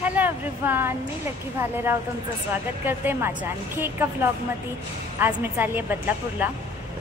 Hello everyone, मी lucky Bhalerao तुमचं स्वागत करते माझ्या आणखी एका व्लॉगमध्ये। आज मी चालली आहे बदलापूरला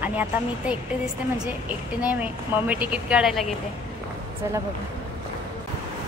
आणि आता मी इथे एकटे दिसते, म्हणजे एकटी नाही, मी मम्मी तिकीट काढायला गेले। चला बघू।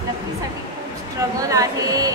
लकीसाठी खूप स्ट्रगल आहे,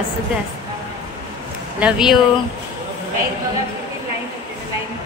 असू द्या। लव यू।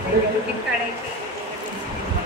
तिकीट काढायची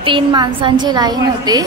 3 माणसांची लाईन होती।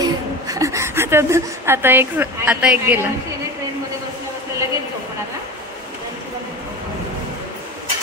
आता एक गेला।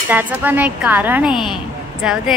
त्याचं पण एक कारण आहे, जाऊ दे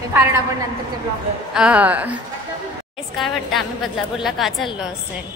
ते कारण आपण नंतरचे ब्लॉग काय वाटतं आम्ही बदलापूरला का चाललो असेल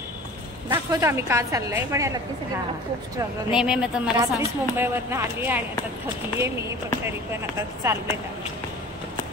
दाखवतो आम्ही का चाललंय, पण या लकीसाठी खूप स्ट्रगल नेहमी मी तुम्हाला मुंबईवरनं आली आणि आता थकली आहे मी, पण तरी पण आता चाललोय ना।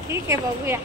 ठीक आहे, बघूया।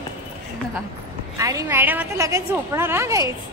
आणि मॅडम आता लगेच झोपणार हा गाईज।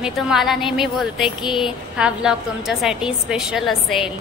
मी तुम्हाला नेहमी बोलते की हा व्लॉग तुमच्यासाठी स्पेशल असेल,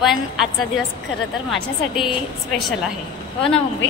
पण आजचा दिवस खरं तर माझ्यासाठी स्पेशल आहे, हो ना मम्मी?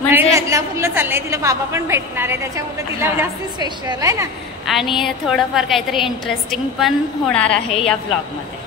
म्हणजे बदलापूरला चाललंय, तिला बाबा पण भेटणार आहे, त्याच्यामुळे तिला जास्त स्पेशल आहे ना। आणि थोडंफार काहीतरी इंटरेस्टिंग पण होणार आहे या व्लॉगमध्ये।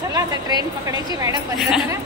चला आता ट्रेन पकडायची मॅडम, बंद करा।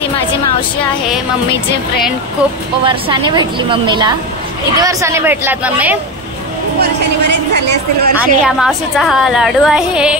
ती माझी मावशी आहे, मम्मीची फ्रेंड। खूप वर्षांनी भेटली मम्मीला। किती वर्षांनी भेटलात मम्मी? वर्षांनी बरेच झाले असतील। आणि या मावशीचा हा लाडू आहे,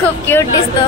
खूप क्यूट दिसतो।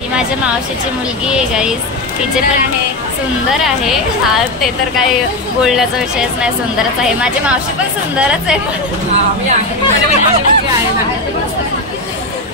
ही माझ्या मावशीची मुलगी आहे गाईस, तिचे पण सुंदर आहे। हा ते तर काही बोलण्याचा विषयच नाही, सुंदरच आहे। माझी मावशी पण सुंदरच आहे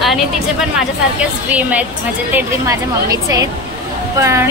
आणि तिचे पण माझ्यासारखेच ड्रीम आहेत, म्हणजे ते ड्रीम माझ्या मम्मीचे आहेत, पण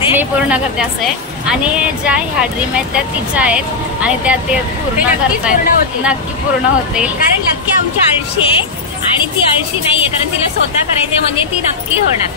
मी पूर्ण करते असं आहे। आणि ज्या ह्या ड्रीम आहेत त्या तिच्या आहेत आणि त्या ते पूर्ण करतायत, नक्की पूर्ण होतील। कारण लक्की आमची आळशी आहे आणि ती आळशी नाहीये, कारण तिला स्वतः करायचंय, म्हणजे ती नक्की होणार।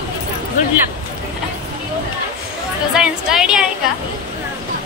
गुड लक। तुझा इन्स्टा आयडी आहे का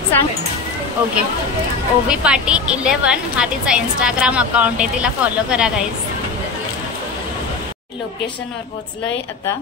सांग? ओके, ओवी पाटी 11 हा तिचा इंस्टाग्राम अकाउंट आहे, तिला फॉलो करा गाईज। लोकेशनवर पोहोचलोय आता।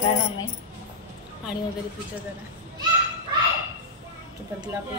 काय मम्मी? पाणी वगैरे पितो जरा। बदलापूर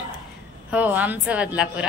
हो, आमचं बदलापूर।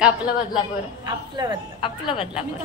का आपलं बदलापूर? आपलं बदलापूर।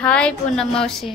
हाय पूनम मावशी।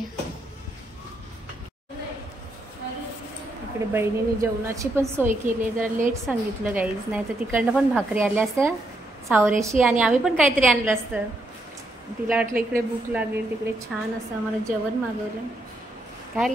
इकडे बहिणीने जेवणाची पण सोय केली, जरा लेट सांगितलं गाईज, नाही तर तिकडनं पण भाकरी आल्या असत्या सावरेशी आणि आम्ही पण काहीतरी आणलं असतं। तिला वाटलं इकडे भूक लागेल, तिकडे छान असं आम्हाला जेवण मागवलं। काय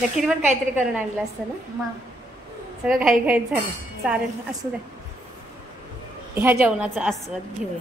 लकीने पण काहीतरी करून आणलं असतं ना, मग सगळं घाईघाईत झालं। चालेल, असू द्या, ह्या जेवणाचा आस्वाद घेऊया।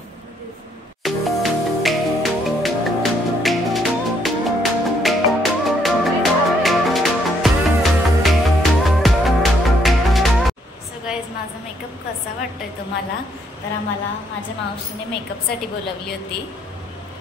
माझा मेकअप कसा वाटतोय तुम्हाला? तर आम्हाला माझ्या मावशीने मेकअपसाठी बोलवली होती,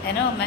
है ना मम्मी?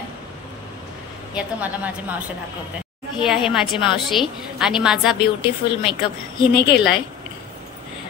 या तुम्हाला माझी मावशी दाखवते। ही आहे माझी मावशी आणि माझा ब्युटिफुल मेकअप हिने केलाय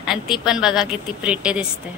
आणि ती पण बघा किती प्रिटी दिसते।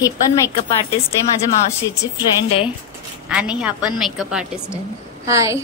ही पण मेकअप आर्टिस्ट आहे, माझ्या मावशीची फ्रेंड आहे आणि ह्या पण मेकअप आर्टिस्ट आहेत। हाय,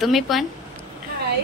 तुम्ही पण? हाय,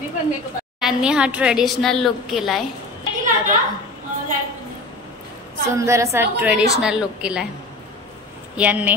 मी पण मेकअप। त्यांनी हा ट्रेडिशनल लुक केलाय, सुंदर असा ट्रेडिशनल लुक केलाय यांनी।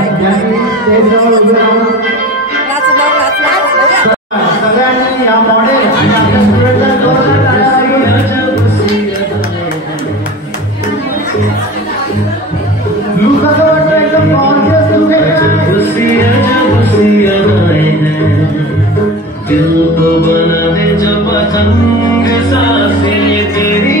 दिल को बना दे जो पतंग सांसें तेरी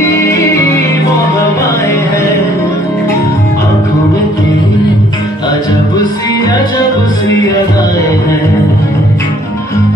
वो हवाएं हैं, आँखों में तेरी अजब सी अदाएं हैं।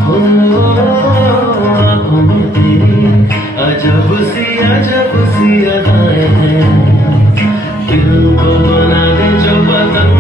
हो आँखों में तेरी अजब सी अदाएं हैं। दिल को बना दे जो पतंग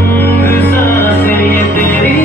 सांसें तेरी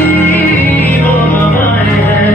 वो हवाएं हैं।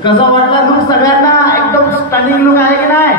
कसा वाटला लुक सगळ्यांना? एकदम स्टनिंग लुक आहे की नाही?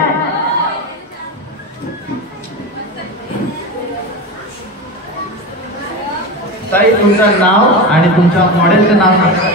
ताई तुमचं नाव आणि तुमच्या मॉडेलचं नाव सांगा.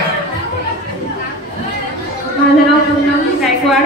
माझं नाव पूनम गायकवाड.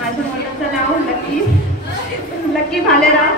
माझं मॉडेलचं नाव लक्की भालेराव.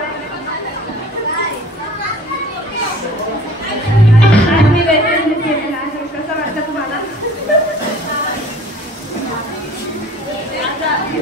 मी वेस्टर्न केलेलं आहे. कसं वाटतं तुम्हाला?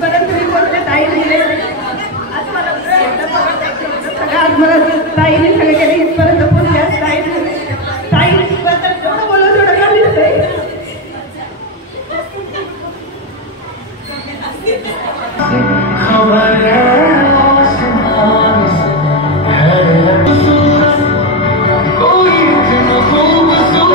परत तुम्ही कोणत्या ताई दिले आज मला सगळं मला ताईने सगळे केले इथपर्यंत पोहोचले. ताई थोडं बोलून थोडं का दिसतंय.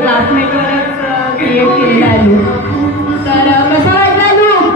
क्लासमेटवरच क्रिएट केलेला आहे लूक. तर कसा वाटला लूक?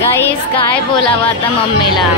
गाईस काय बोलावं आता मम्मीला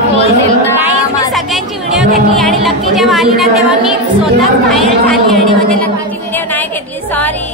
फोन दिलता. मी सगळ्यांची व्हिडिओ घेतली आणि लक्की जेव्हा आली ना तेव्हा मी स्वतःच बाहेर झाली आणि म्हणजे लक्कीची व्हिडिओ नाही घेतली. सॉरी.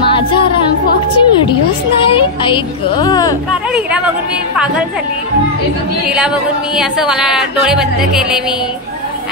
माझ्या रॅम्पवॉकची व्हिडिओच नाही. ऐक कारण हिला बघून मी पागल झाली. हिला बघून मी असं मला डोळे बंद केले मी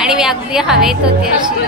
आणि मी अगदी हवेत होती अशी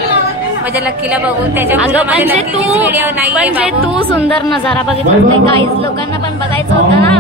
माझ्या लक्कीला बघून. त्याच्यामुळे तू सुंदर नजारा बघितला ते गाईज लोकांना पण बघायचं होतं ना.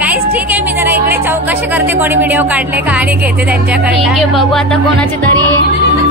गाईज ठीक आहे, मी जरा इकडे चौकशी करते कोणी व्हिडिओ काढले का आणि घेते त्यांच्याकडे. ठीक आहे, बघू आता कोणाची तरी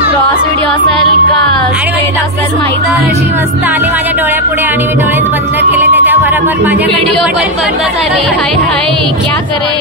क्रॉस व्हिडिओ असेल का आणि असेल माहिती. अशी मस्त आली माझ्या डोळ्यापुढे आणि मी डोळेच बंद केले. त्याच्या बरोबर व्हिडिओ पण बंद झाले. हाय हाय क्या करे.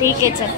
ठीक आहे चल.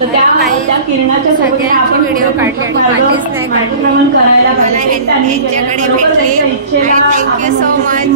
तर त्या किरणाच्या सोबत आपण व्हिडिओ काढले आणि मार्गक्रमण करायला पाहिजे. त्यांच्याकडे भेटले आणि थँक्यू सो मच.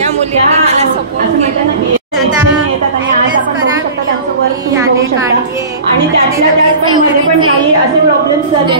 या मुलीने मला सपोर्ट केला. आणि त्यातल्या त्यात पण काही असे प्रॉब्लेम्स झाले.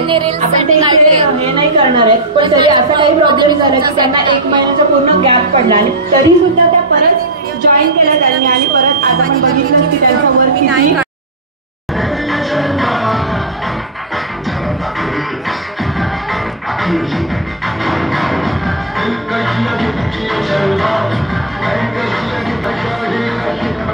आपण ते हे नाही करणार आहेत पण तरी असं काही प्रॉब्लेम झाला की त्यांना 1 महिन्याचा पूर्ण गॅप पडला आणि तरी सुद्धा त्या परत जॉईन केल्या त्यांनी आणि परत आज आपण बघितलं की त्यांचा वर्क नाही.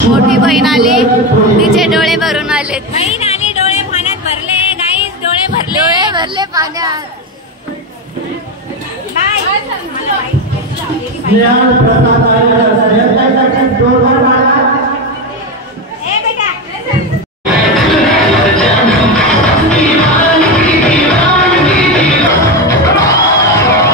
मोठी बहीण आली, तिचे डोळे भरून आले. बहीण आली, डोळे पाण्यात भरले. गाईस डोळे भरले पाण्यात.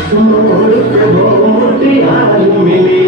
उस मोड़ पे वो मुटियार मिली,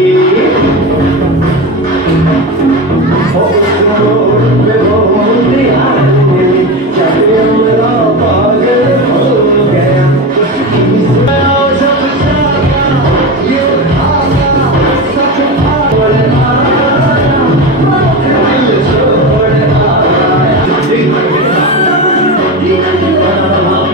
उस मोड़ पे वो मुटियार मिली, जब मेरा पागल हो गया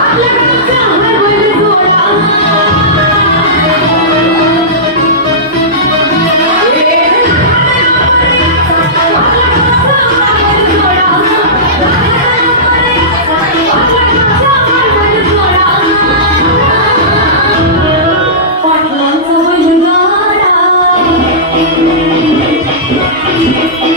आपल्या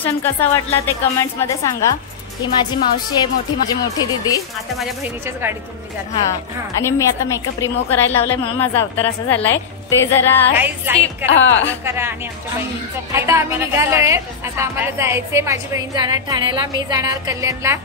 फंक्शन कसा वाटला ते कमेंट्स मध्ये सांगा. ही माझी मावशी आहे, माझी मोठी दीदी. आता माझ्या बहिणीच्याच गाडीतून मी जाते. हा, आणि मी आता मेकअप रिमूव्ह करायला लावलाय म्हणून माझा अवतार असा झालाय. ते जरा लाईक करा, follow करा आणि आमच्या बहिणीचं आता आम्ही निघालोय. आता आम्हाला जायचंय. माझी बहीण जाणार ठाण्याला, मी जाणार कल्याणला.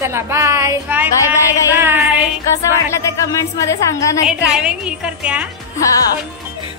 चला बाय बाय बाय बाय. कसं वाटलं ते कमेंट्स मध्ये सांगा ना. ड्रायव्हिंग ही करते,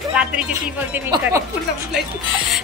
रात्रीची ती बोलते मी करते.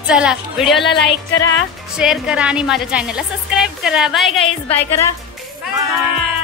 चला, व्हिडिओला लाईक करा, शेअर करा आणि माझ्या चॅनलला सबस्क्राईब करा. बाय गाईज, बाय करा. बाय.